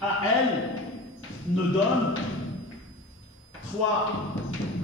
Al nous donne 3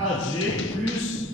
Ag plus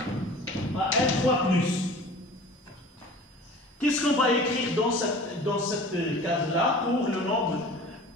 Al fois plus. Qu'est-ce qu'on va écrire dans cette case-là pour le nombre,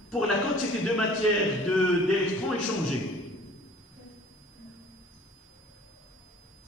pour la quantité de matière d'électrons échangés?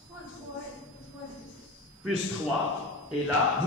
3 Plus 3. Et là,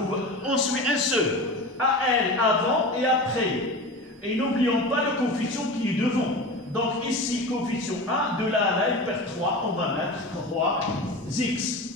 on suit un seul. AL avant et après. Et n'oublions pas le coefficient qui est devant. Donc ici, coefficient 1, de là à là, il perd 3. On va mettre 3x.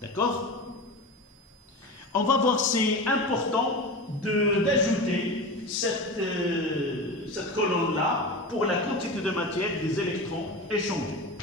D'accord? On va voir, c'est important d'ajouter cette colonne-là pour la quantité de matière des électrons échangés.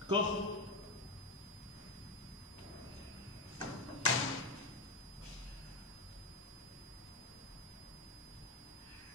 D'accord?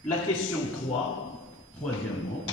La question 3, troisièmement.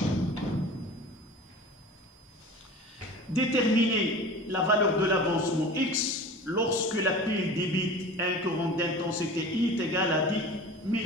Déterminer la valeur de l'avancement X lorsque la pile débite un courant d'intensité I est égal à 10 mA.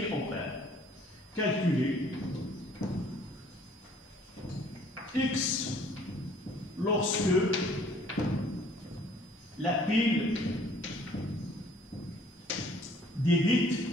Calculer X lorsque la pile débite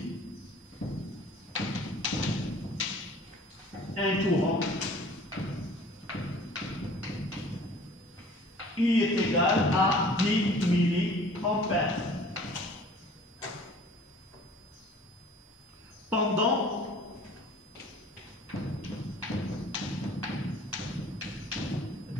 un courant I est égal à 10 milliampères pendant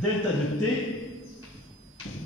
delta de T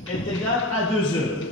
est égal à 2 heures.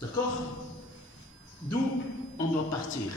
D'accord? D'où on doit partir.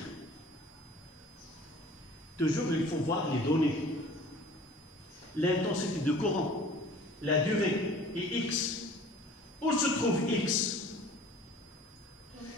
Toujours, il faut voir les données. L'intensité de courant, la durée et X. Où se trouve X?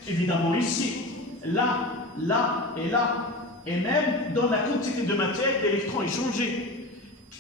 Évidemment ici, là, là et là. Et même dans la quantité de matière, l'électron est changé.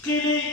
Quelle est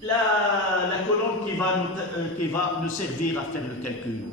la colonne qui va nous servir à faire le calcul?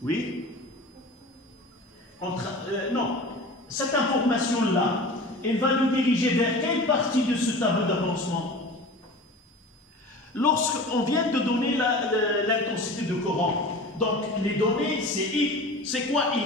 Oui? Non. Cette information-là, elle va nous diriger vers quelle partie de ce tableau d'avancement? Lorsqu'on vient de donner l'intensité de courant, donc les données, c'est I. C'est quoi I?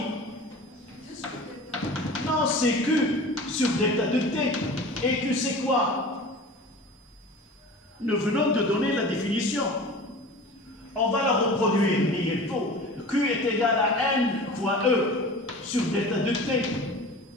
Non, c'est Q sur delta de T. Et Q, c'est quoi? Nous venons de donner la définition. On va la reproduire, mais il faut. Q est égal à N fois E sur delta de T.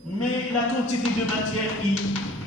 Mais la quantité de matière I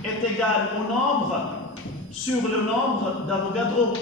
est égale au nombre sur le nombre d'Avogadro.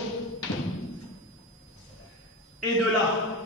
Et de là,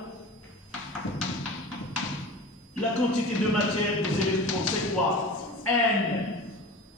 la quantité de matière des électrons, c'est quoi? N.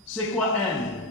C'est quoi N?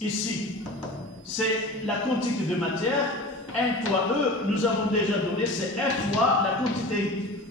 Ici, c'est la quantité de matière. N fois E, nous avons déjà donné, c'est F fois la quantité.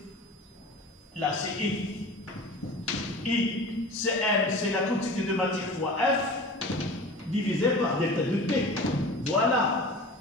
Là, c'est I. I, c'est N, c'est la quantité de matière fois F, divisé par delta de T. Voilà.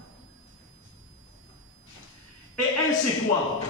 Et N, c'est quoi?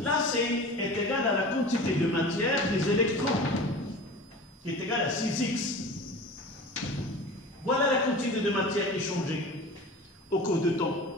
Là, est égal à la quantité de matière des électrons, qui est égale à 6x. Voilà la quantité de matière échangée au cours de temps.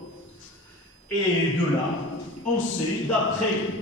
Et de là, on sait, d'après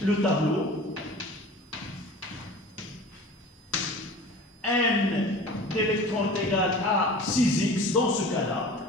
le tableau, N d'électrons est égal à 6x dans ce cas-là.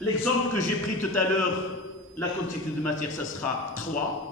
L'exemple que j'ai pris tout à l'heure, la quantité de matière, ça sera 3.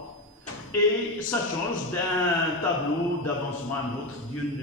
Et ça change d'un tableau d'avancement à un autre, d'une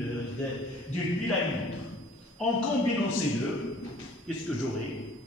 pile à une autre. En combinant ces deux, qu'est-ce que j'aurai?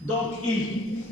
Donc, I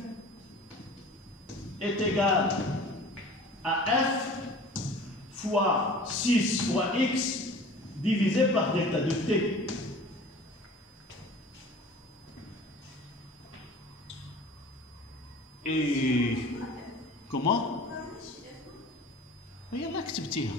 est égal à F fois 6 fois X divisé par delta de T. Et comment؟ هي الله كتبتيها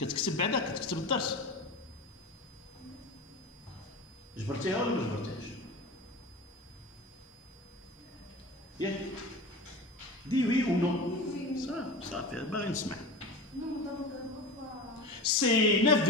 كتكتب بعدا كتكتب الدرس جبرتيها ولا ما جبرتيهاش؟ ياك دي وي او نو صافي باغي نسمع. C'est 9,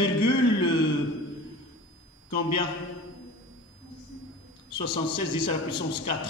combien? 76 10 à la puissance 4.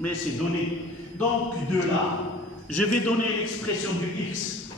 Mais c'est donné. Donc de là, je vais donner l'expression du x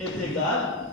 est égal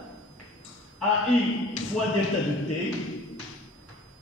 à I fois delta de t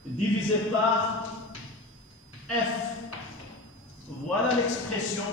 divisé par F. Voilà l'expression.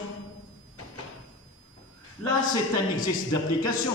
Là, c'est un exercice d'application.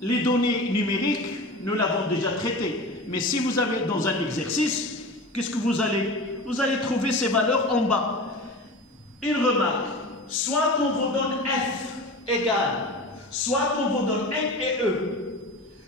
Les données numériques, nous l'avons déjà traitées. Mais si vous avez dans un exercice, qu'est-ce que vous allez? Vous allez trouver ces valeurs en bas. Une remarque, soit qu'on vous donne F égale, soit qu'on vous donne N et E.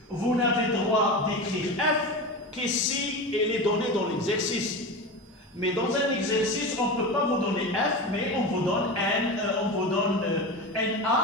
Vous n'avez droit d'écrire F que si elle est donnée dans l'exercice. Mais dans un exercice, on ne peut pas vous donner F, mais on vous donne N, on vous donne NA,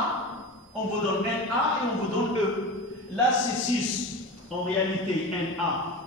on vous donne NA et on vous donne E. Là, c'est 6. En réalité, NA,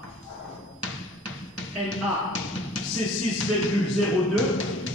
c'est 6,02,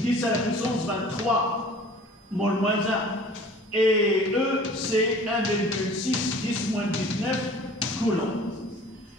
10 à la puissance 23, mol moins 1. Et E, c'est 1,6, 10 moins 19 coulombs.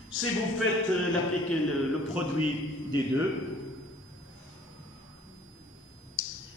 Si vous faites le produit des deux,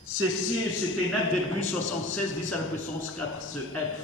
c'était 9,76 10 à la puissance 4, ce F.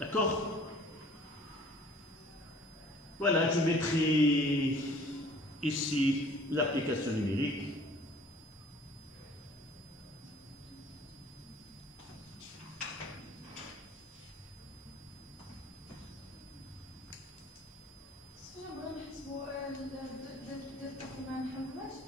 D'accord? Voilà, je mettrai ici l'application numérique.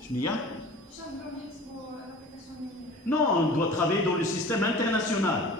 Je n'y ai. شنو يحسبوا l'application numérique. Non, on doit travailler dans le système international.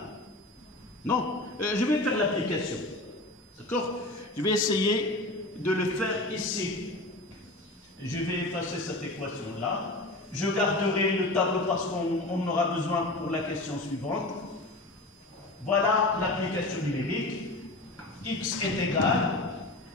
Non, je vais faire l'application. D'accord? Je vais essayer de le faire ici. Je vais effacer cette équation-là. Je garderai le tableau parce qu'on aura besoin pour la question suivante. Voilà l'application numérique. X est égal.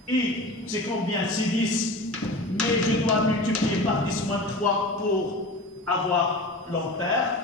I, c'est combien? C'est 10. Mais je dois multiplier par 10 moins 3 pour avoir l'ampère.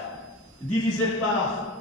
Divisé par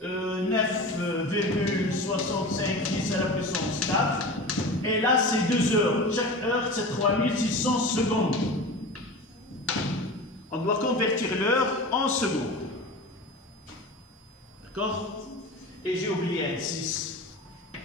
9,65 10 à la puissance 4. Et là, c'est 2 heures. Chaque heure, c'est 3600 secondes. On doit convertir l'heure en secondes. D'accord? Et j'ai oublié un 6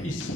ici.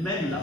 Même là,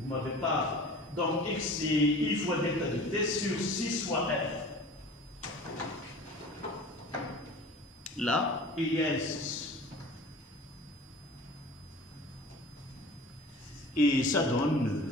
vous ne m'avez pas. Donc, x c'est I fois delta de t sur 6 fois f. Là, il y a un 6. Et ça donne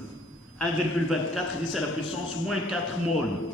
1,24 10 à la puissance moins 4 mol.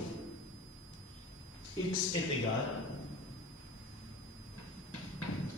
X est égal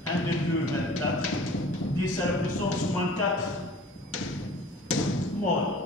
à 1,24 10 à la puissance moins 4 mol.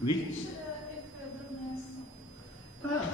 Oui.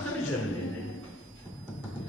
خلي جنبي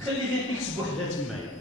خلي غير اكس بوحدها تمايا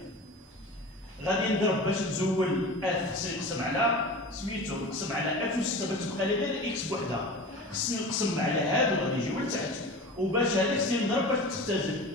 غادي نضرب باش نزول اف خصني نقسم على سميتو نقسم على اف و6 باش تبقى لي غير اكس بوحدها خصني نقسم على هاد وغادي يجيو لتحت وباش هذيك خصني نضرب باش تختزل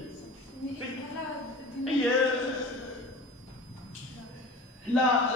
là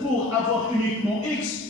pour avoir uniquement x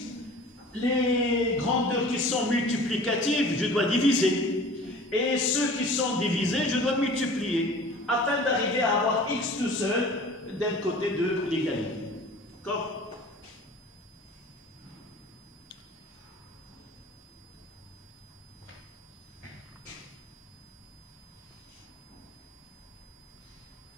les grandeurs qui sont multiplicatives, je dois diviser. Et ceux qui sont divisés, je dois multiplier. Afin d'arriver à avoir x tout seul d'un côté de l'égalité. D'accord?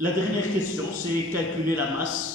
La dernière question, c'est calculer la masse.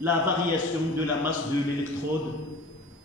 La variation de la masse de l'électrode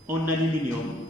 en aluminium.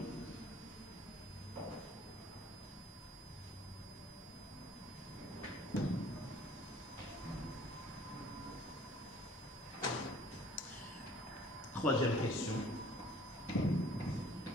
Troisième question.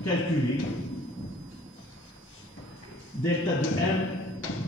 Calculer delta de M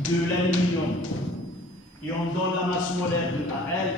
de l'aluminium. Et on donne la masse molaire de AL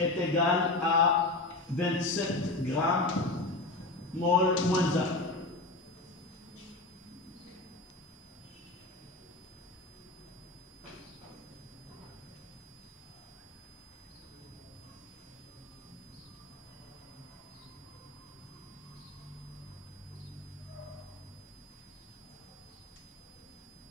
est égal à 27 grammes mol moins 1.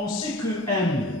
On sait que M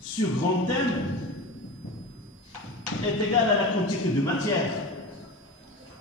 sur grand M est égal à la quantité de matière.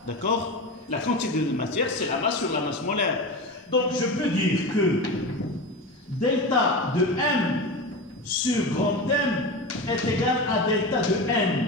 D'accord? La quantité de matière, c'est la masse sur la masse molaire. Donc, je peux dire que delta de M sur grand M est égal à delta de N.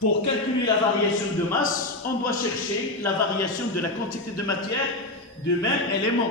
Pour calculer la variation de masse, on doit chercher la variation de la quantité de matière de même élément.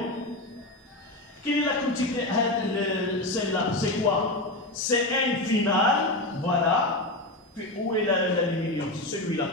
Quelle est la quantité? Celle-là, c'est quoi? C'est N final, voilà. Puis où est l'aluminium? C'est celui-là.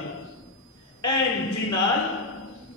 N final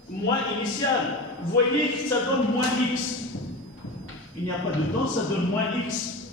moins initial. Vous voyez que ça donne moins X. Il n'y a pas de temps, ça donne moins X.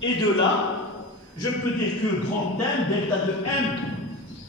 Et de là, je peux dire que grand M, delta de M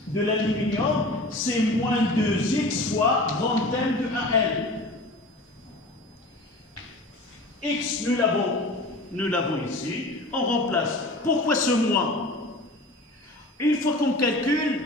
de l'aluminium, c'est moins 2X fois grand M de 1L. X, nous l'avons ici, on remplace. Pourquoi ce moins? Une fois qu'on calcule,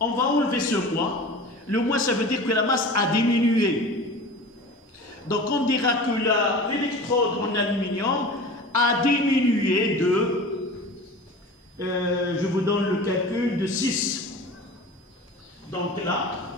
on va enlever ce moins. Le moins, ça veut dire que la masse a diminué. Donc on dira que l'électrode en aluminium a diminué de, je vous donne le calcul, de 6. Donc là,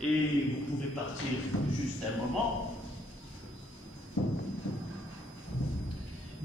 et vous pouvez partir juste un moment.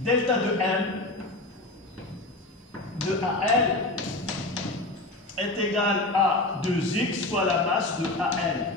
delta de M de AL est égal à 2x fois la masse de AL.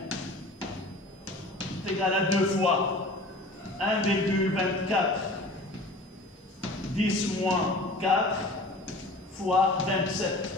C'est égal à 2 fois 1,24 10 moins 4 fois 27.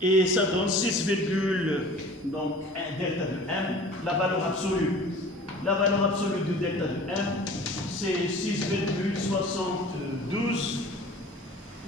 Et ça donne 6, donc un delta de M, la valeur absolue. La valeur absolue du delta de M, c'est 6,72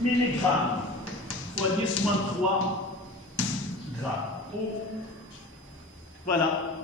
mg fois 10 moins 3 grammes. Voilà.